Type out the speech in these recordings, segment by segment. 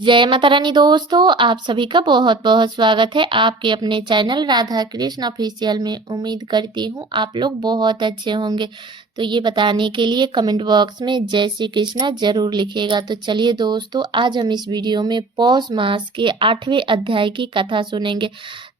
जय माता रानी दोस्तों, आप सभी का बहुत बहुत स्वागत है आपके अपने चैनल राधा कृष्ण ऑफिशियल में। उम्मीद करती हूँ आप लोग बहुत अच्छे होंगे। तो ये बताने के लिए कमेंट बॉक्स में जय श्री कृष्णा जरूर लिखिएगा। तो चलिए दोस्तों, आज हम इस वीडियो में पौष मास के 8वें अध्याय की कथा सुनेंगे।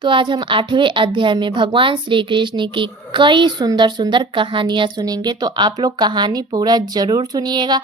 तो आज हम 8वें अध्याय में भगवान श्री कृष्ण की कई सुंदर सुंदर कहानियां सुनेंगे। तो आप लोग कहानी पूरा जरूर सुनिएगा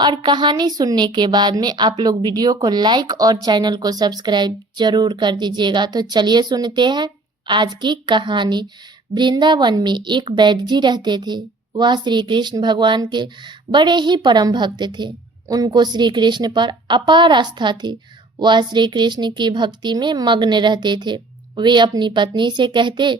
और कहानी सुनने के बाद में आप लोग वीडियो को लाइक और चैनल को सब्सक्राइब जरूर कर दीजिएगा। तो चलिए सुनते हैं आज की कहानी। वृंदावन में एक वैद्य जी रहते थे। वह श्री कृष्ण भगवान के बड़े ही परम भक्त थे। उनको श्री कृष्ण पर अपार आस्था थी। वह श्री कृष्ण की भक्ति में मग्न रहते थे। वे अपनी पत्नी से कहते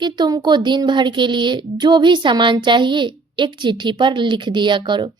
कि तुमको दिन भर के लिए जो भी सामान चाहिए एक चिट्ठी पर लिख दिया करो।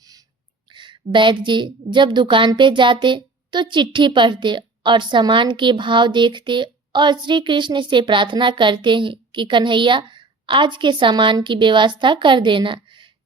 वैद्य जी जब दुकान पे जाते तो चिट्ठी पढ़ते और सामान के भाव देखते और श्री कृष्ण से प्रार्थना करते हैं कि कन्हैया आज के सामान की व्यवस्था कर देना।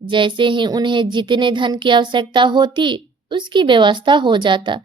जैसे ही उन्हें जितने धन की आवश्यकता होती उसकी व्यवस्था हो जाता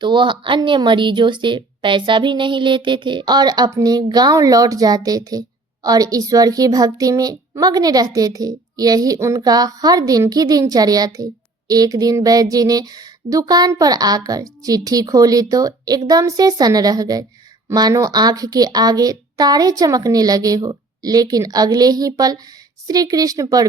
तो वह अन्य मरीजों से पैसा भी नहीं लेते थे और अपने गांव लौट जाते थे और ईश्वर की भक्ति में मग्न रहते थे। यही उनका हर दिन की दिनचर्या थी। एक दिन वैद्य जी ने दुकान पर आकर चिट्ठी खोली तो एकदम से सन रह गए, मानो आंख के आगे तारे चमकने लगे हो। लेकिन अगले ही पल श्री कृष्ण पर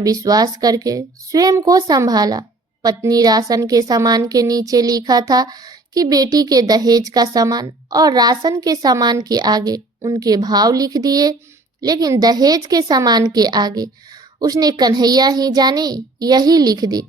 विश्वास करके स्वयं को संभाला। पत्नी राशन के सामान के नीचे लिखा था कि बेटी के दहेज का सामान और राशन के सामान के आगे उनके भाव लिख दिए, लेकिन दहेज के सामान के आगे उसने कन्हैया ही जाने यही लिख दी।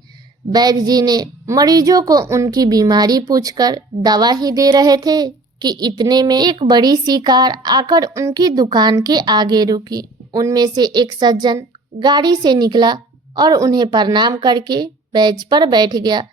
वैद्य जी ने मरीजों को उनकी बीमारी पूछकर दवा ही दे रहे थे कि इतने में एक बड़ी सी कार आकर उनकी दुकान के आगे रुकी। उनमें से एक सज्जन गाड़ी से निकला और उन्हें प्रणाम करके बेंच पर बैठ गया।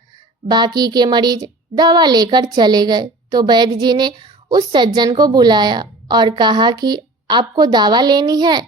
बाकी के मरीज दवा लेकर चले गए तो वैद्य जी ने उस सज्जन को बुलाया और कहा कि आपको दवा लेनी है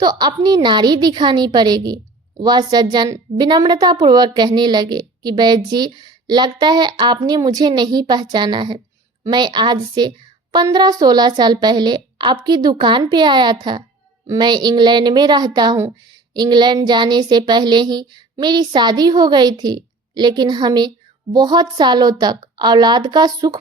तो अपनी नाड़ी दिखानी पड़ेगी। वह सज्जन विनम्रता पूर्वक कहने लगे कि वैद्य जी, लगता है आपने मुझे नहीं पहचाना है। मैं आज से 15-16 साल पहले आपकी दुकान पे आया था। मैं इंग्लैंड में रहता हूँ। इंग्लैंड जाने से पहले ही मेरी शादी हो गई थी, लेकिन हमें बहुत सालों तक औलाद का सुख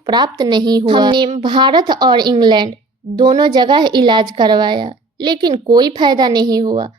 प्राप्त नहीं हुआ। हमने भारत और इंग्लैंड दोनों जगह इलाज करवाया, लेकिन कोई फायदा नहीं हुआ।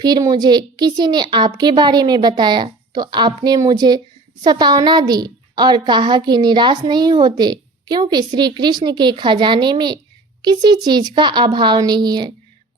फिर मुझे किसी ने आपके बारे में बताया तो आपने मुझे सतावना दी और कहा कि निराश नहीं होते, क्योंकि श्री कृष्ण के खजाने में किसी चीज का अभाव नहीं है।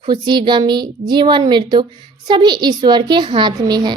खुशी गमी जीवन मृत्यु सभी ईश्वर के हाथ में है।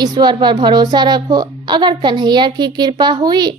ईश्वर पर भरोसा रखो। अगर कन्हैया की कृपा हुई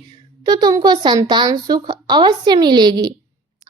तो तुमको संतान सुख अवश्य मिलेगी।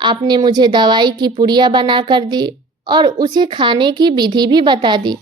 आपने मुझे दवाई की पुड़िया बना कर दी और उसे खाने की विधि भी बता दी।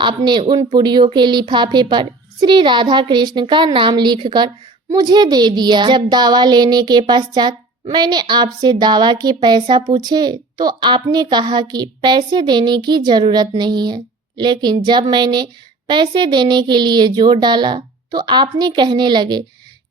आपने उन पुड़ियों के लिफाफे पर श्री राधा कृष्ण का नाम लिखकर मुझे दे दिया। जब दवा लेने के पश्चात मैंने आपसे दवा के पैसा पूछे तो आपने कहा कि पैसे देने की जरूरत नहीं है, लेकिन जब मैंने पैसे देने के लिए जोर डाला तो आपने कहने लगे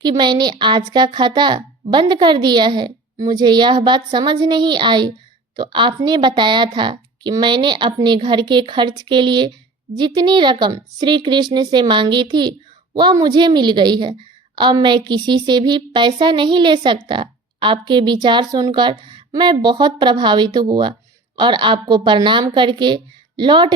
कि मैंने आज का खाता बंद कर दिया है। मुझे यह बात समझ नहीं आई तो आपने बताया था कि मैंने अपने घर के खर्च के लिए जितनी रकम श्री कृष्ण से मांगी थी वह मुझे मिल गई है। अब मैं किसी से भी पैसा नहीं ले सकता। आपके विचार सुनकर मैं बहुत प्रभावित हुआ और आपको प्रणाम करके लौट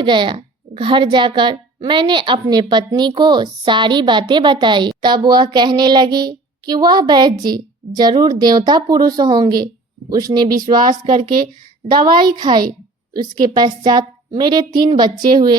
गया। घर जाकर मैंने अपने पत्नी को सारी बातें बताई। तब वह कहने लगी कि वह वैद्य जी जरूर देवता पुरुष होंगे। उसने विश्वास करके दवाई खाई। उसके पश्चात मेरे 3 बच्चे हुए।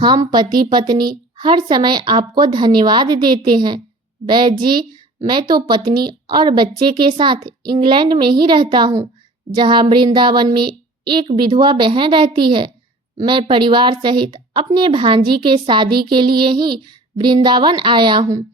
हम पति पत्नी हर समय आपको धन्यवाद देते हैं। वैद्य जी, मैं तो पत्नी और बच्चे के साथ इंग्लैंड में ही रहता हूँ, जहाँ वृंदावन में एक विधवा बहन रहती है। मैं परिवार सहित अपने भांजी के शादी के लिए ही वृंदावन आया हूँ।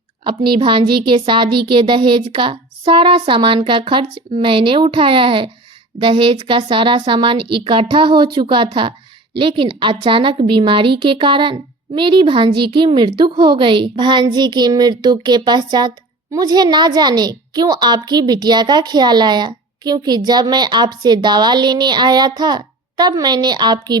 अपनी भांजी के शादी के दहेज का सारा सामान का खर्च मैंने उठाया है। दहेज का सारा सामान इकट्ठा हो चुका था, लेकिन अचानक बीमारी के कारण मेरी भांजी की मृत्यु हो गई। भांजी की मृत्यु के पश्चात मुझे ना जाने क्यों आपकी बिटिया का ख्याल आया, क्योंकि जब मैं आपसे दवा लेने आया था तब मैंने आपकी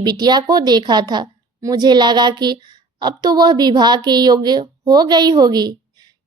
बिटिया को देखा था। मुझे लगा कि अब तो वह विवाह के योग्य हो गई होगी,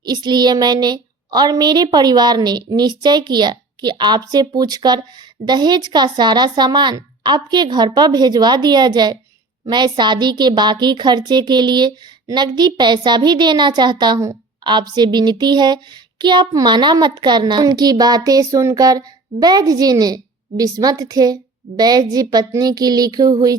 इसलिए मैंने और मेरे परिवार ने निश्चय किया कि आपसे पूछकर दहेज का सारा सामान आपके घर पर भेजवा दिया जाए। मैं शादी के बाकी खर्चे के लिए नकदी पैसा भी देना चाहता हूँ। आपसे विनती है कि आप मना मत करना। उनकी बातें सुनकर वैद्य जी ने विस्मित थे। वैद्य जी पत्नी की लिखी हुई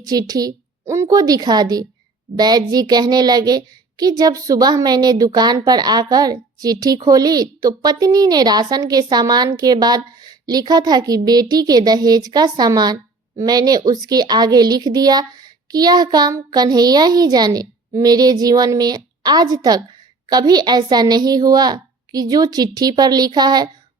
चिट्ठी उनको दिखा दी। वैद्य जी कहने लगे कि जब सुबह मैंने दुकान पर आकर चिट्ठी खोली तो पत्नी ने राशन के सामान के बाद लिखा था कि बेटी के दहेज का सामान। मैंने उसके आगे लिख दिया कि यह काम कन्हैया ही जाने। मेरे जीवन में आज तक कभी ऐसा नहीं हुआ कि जो चिट्ठी पर लिखा है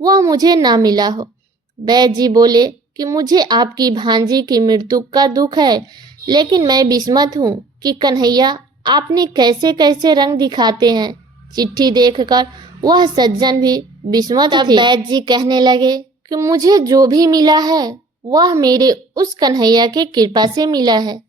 वह मुझे ना मिला हो। वैद्य जी बोले कि मुझे आपकी भांजी की मृत्यु का दुख है, लेकिन मैं विस्मित हूँ कि कन्हैया आपने कैसे कैसे रंग दिखाते हैं। चिट्ठी देखकर वह सज्जन भी विस्मित थे। वैद्य जी कहने लगे कि मुझे जो भी मिला है वह मेरे उस कन्हैया की कृपा से मिला है।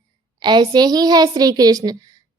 ऐसे ही है श्री कृष्ण,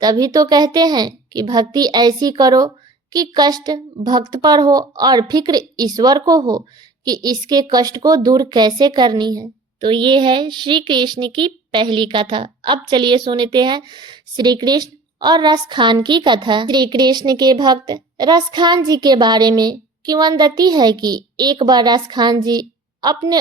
तभी तो कहते हैं कि भक्ति ऐसी करो कि कष्ट भक्त पर हो और फिक्र ईश्वर को हो कि इसके कष्ट को दूर कैसे करनी है। तो ये है श्री कृष्ण की पहली कथा। अब चलिए सुनते हैं श्री कृष्ण और रसखान की कथा। श्री कृष्ण के भक्त रसखान जी के बारे में किंवदंती है कि एक बार रसखान जी अपने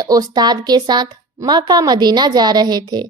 उस्ताद के साथ मक्का मदीना जा रहे थे।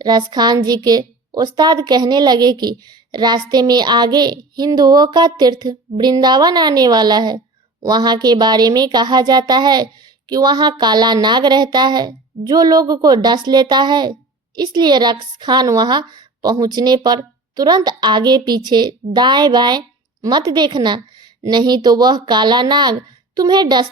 रसखान जी के उस्ताद कहने लगे कि रास्ते में आगे हिंदुओं का तीर्थ वृंदावन आने वाला है। वहाँ के बारे में कहा जाता है कि वहाँ काला नाग रहता है जो लोगों को डस लेता है। इसलिए रसखान वहाँ पहुँचने पर तुरंत आगे पीछे दाएं बाएं मत देखना, नहीं तो वह काला नाग तुम्हें डस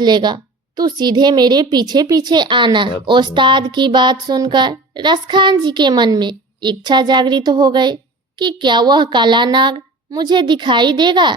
लेगा। तू सीधे मेरे पीछे पीछे आना। उस्ताद की बात सुनकर रसखान जी के मन में इच्छा जागृत हो गई कि क्या वह काला नाग मुझे दिखाई देगा।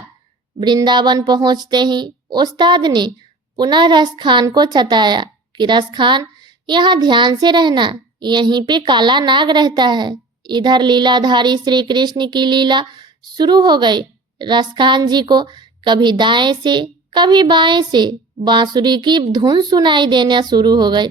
वृंदावन पहुंचते ही उस्ताद ने पुनः रसखान को चताया कि रसखान यहाँ ध्यान से रहना, यहीं पे काला नाग रहता है। इधर लीलाधारी श्री कृष्ण की लीला शुरू हो गई। रसखान जी को कभी दाएं से कभी बाएं से बांसुरी की धुन सुनाई देना शुरू हो गई।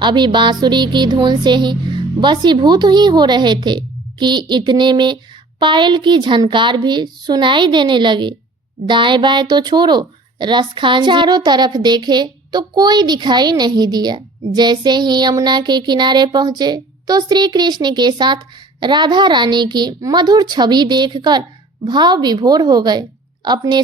अभी बांसुरी की धुन से ही वशीभूत ही हो रहे थे कि इतने में पायल की झनकार भी सुनाई देने लगी। दाएं बाएं तो छोड़ो, रसखान चारों तरफ देखे तो कोई दिखाई नहीं दिया। जैसे ही यमुना के किनारे पहुंचे तो श्री कृष्ण के साथ राधा रानी की मधुर छवि देखकर भाव विभोर हो गए। अपने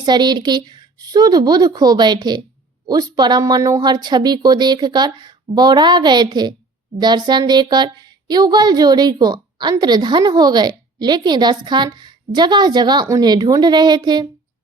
शरीर की सुध बुध खो बैठे। उस परम मनोहर छवि को देखकर बौरा गए थे। दर्शन देकर युगल जोड़ी को अंतर्धन हो गए, लेकिन रसखान जगह जगह उन्हें ढूंढ रहे थे।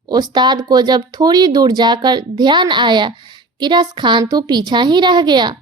उस्ताद को जब थोड़ी दूर जाकर ध्यान आया कि रसखान तो पीछा ही रह गया।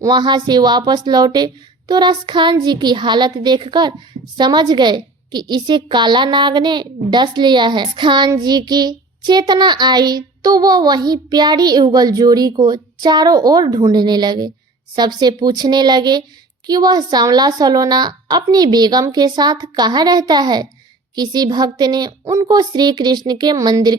वहां से वापस लौटे तो रसखान जी की हालत देखकर समझ गए कि इसे काला नाग ने डस लिया है। रसखान जी की चेतना आई तो वो वहीं प्यारी युगल जोड़ी को चारों ओर ढूंढने लगे। सबसे पूछने लगे कि वह सांवला सलोना अपनी बेगम के साथ कहाँ रहता है। किसी भक्त ने उनको श्री कृष्ण के मंदिर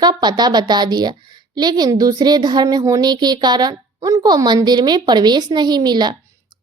का पता बता दिया, लेकिन दूसरे धर्म होने के कारण उनको मंदिर में प्रवेश नहीं मिला,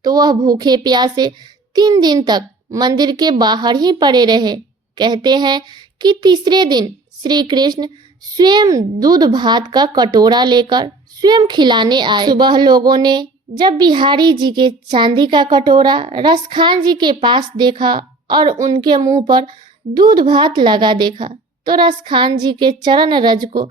तो वह भूखे प्यासे 3 दिन तक मंदिर के बाहर ही पड़े रहे। कहते हैं कि तीसरे दिन श्री कृष्ण स्वयं दूध भात का कटोरा लेकर स्वयं खिलाने आए। सुबह लोगों ने जब बिहारी जी के चांदी का कटोरा रसखान जी के पास देखा और उनके मुंह पर दूध भात लगा देखा तो रसखान जी के चरण रज को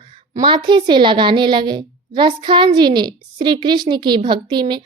माथे से लगाने लगे। रसखान जी ने श्री कृष्ण की भक्ति में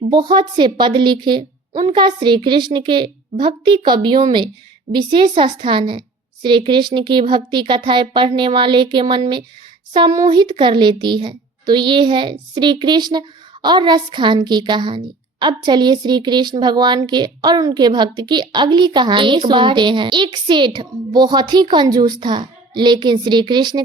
बहुत से पद लिखे। उनका श्री कृष्ण के भक्ति कवियों में विशेष स्थान है। श्री कृष्ण की भक्ति कथाएं पढ़ने वाले के मन में सम्मोहित कर लेती है। तो ये है श्री कृष्ण और रसखान की कहानी। अब चलिए श्री कृष्ण भगवान के और उनके भक्त की अगली कहानी सुनते हैं। एक सेठ बहुत ही कंजूस था, लेकिन श्री कृष्ण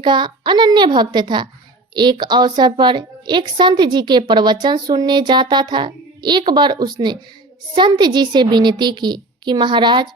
का अनन्य भक्त था। एक अवसर पर एक संत जी के प्रवचन सुनने जाता था। एक बार उसने संत जी से विनती की कि महाराज,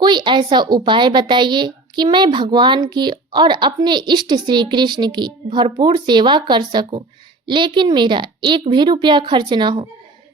कोई ऐसा उपाय बताइए कि मैं भगवान की और अपने इष्ट श्री कृष्ण की भरपूर सेवा कर सकूं, लेकिन मेरा एक भी रुपया खर्च न हो।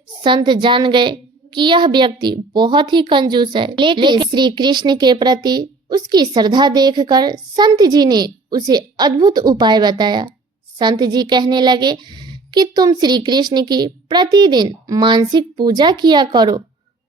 संत जान गए कि यह व्यक्ति बहुत ही कंजूस है, लेकिन श्री कृष्ण के प्रति उसकी श्रद्धा देखकर संत जी ने उसे अद्भुत उपाय बताया। संत जी कहने लगे कि तुम श्री कृष्ण की प्रतिदिन मानसिक पूजा किया करो।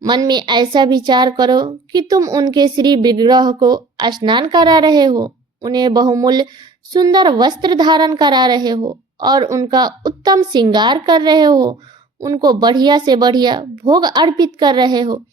मन में ऐसा विचार करो कि तुम उनके श्री विग्रह को स्नान करा रहे हो, उन्हें बहुमूल्य सुंदर वस्त्र धारण करा रहे हो और उनका उत्तम श्रृंगार कर रहे हो, उनको बढ़िया से बढ़िया भोग अर्पित कर रहे हो।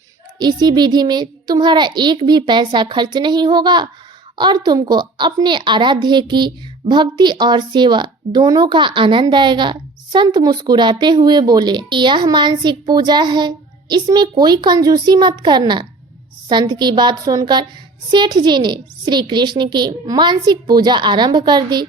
इसी विधि में तुम्हारा एक भी पैसा खर्च नहीं होगा और तुमको अपने आराध्य की भक्ति और सेवा दोनों का आनंद आएगा। संत मुस्कुराते हुए बोले, यह मानसिक पूजा है, इसमें कोई कंजूसी मत करना। संत की बात सुनकर सेठ जी ने श्री कृष्ण की मानसिक पूजा आरंभ कर दी।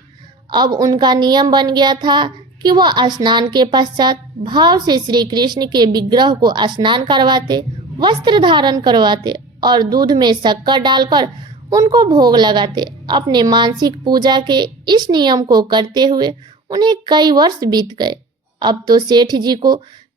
अब उनका नियम बन गया था कि वह स्नान के पश्चात भाव से श्री कृष्ण के विग्रह को स्नान करवाते, वस्त्र धारण करवाते और दूध में शक्कर डालकर उनको भोग लगाते। अपने मानसिक पूजा के इस नियम को करते हुए उन्हें कई वर्ष बीत गए। अब तो सेठ जी को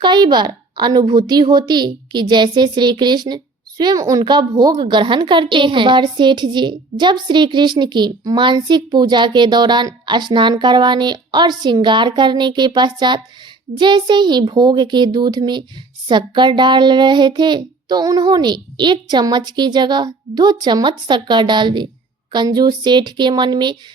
कई बार अनुभूति होती कि जैसे श्री कृष्ण स्वयं उनका भोग ग्रहण करते हैं। एक बार सेठ जी जब श्री कृष्ण की मानसिक पूजा के दौरान स्नान करवाने और श्रृंगार करने के पश्चात जैसे ही भोग के दूध में शक्कर डाल रहे थे तो उन्होंने 1 चम्मच की जगह 2 चम्मच शक्कर डाल दी। कंजूस सेठ के मन में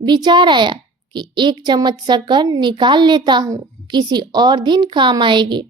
विचार आया कि 1 चम्मच शक्कर निकाल लेता हूँ, किसी और दिन काम आएगी।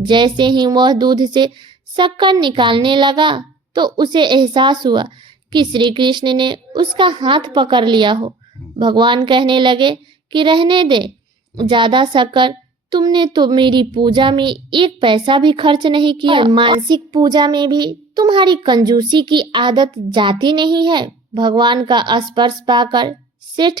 जैसे ही वह दूध से शक्कर निकालने लगा तो उसे एहसास हुआ कि श्री कृष्ण ने उसका हाथ पकड़ लिया हो। भगवान कहने लगे कि रहने दे, ज्यादा शक्कर तुमने तो मेरी पूजा में 1 पैसा भी खर्च नहीं किया। मानसिक पूजा में भी तुम्हारी कंजूसी की आदत जाती नहीं है। भगवान का स्पर्श पाकर सेठ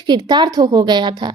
कृतार्थ हो गया था।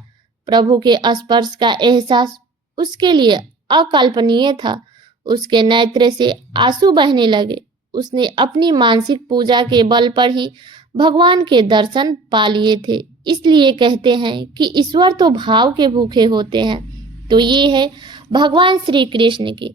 प्रभु के स्पर्श का एहसास उसके लिए अकल्पनीय था। उसके नेत्र से आंसू बहने लगे। उसने अपनी मानसिक पूजा के बल पर ही भगवान के दर्शन पा लिए थे। इसलिए कहते हैं कि ईश्वर तो भाव के भूखे होते हैं। तो ये है भगवान श्री कृष्ण की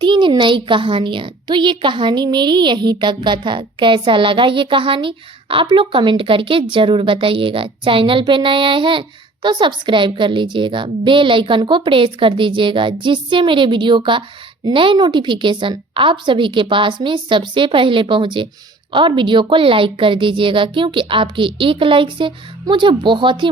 3 नई कहानियाँ। तो ये कहानी मेरी यहीं तक का था। कैसा लगा ये कहानी आप लोग कमेंट करके ज़रूर बताइएगा। चैनल पे नए आए हैं तो सब्सक्राइब कर लीजिएगा, बेल आइकन को प्रेस कर दीजिएगा, जिससे मेरे वीडियो का नए नोटिफिकेशन आप सभी के पास में सबसे पहले पहुँचे। और वीडियो को लाइक कर दीजिएगा, क्योंकि आपकी एक लाइक से मुझे बहुत ही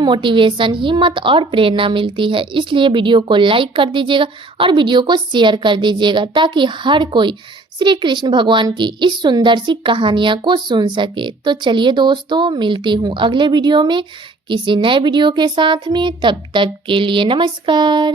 मोटिवेशन, हिम्मत और प्रेरणा मिलती है। इसलिए वीडियो को लाइक कर दीजिएगा और वीडियो को शेयर कर दीजिएगा, ताकि हर कोई श्री कृष्ण भगवान की इस सुंदर सी कहानियाँ को सुन सके। तो चलिए दोस्तों, मिलती हूँ अगले वीडियो में किसी नए वीडियो के साथ में। तब तक के लिए नमस्कार।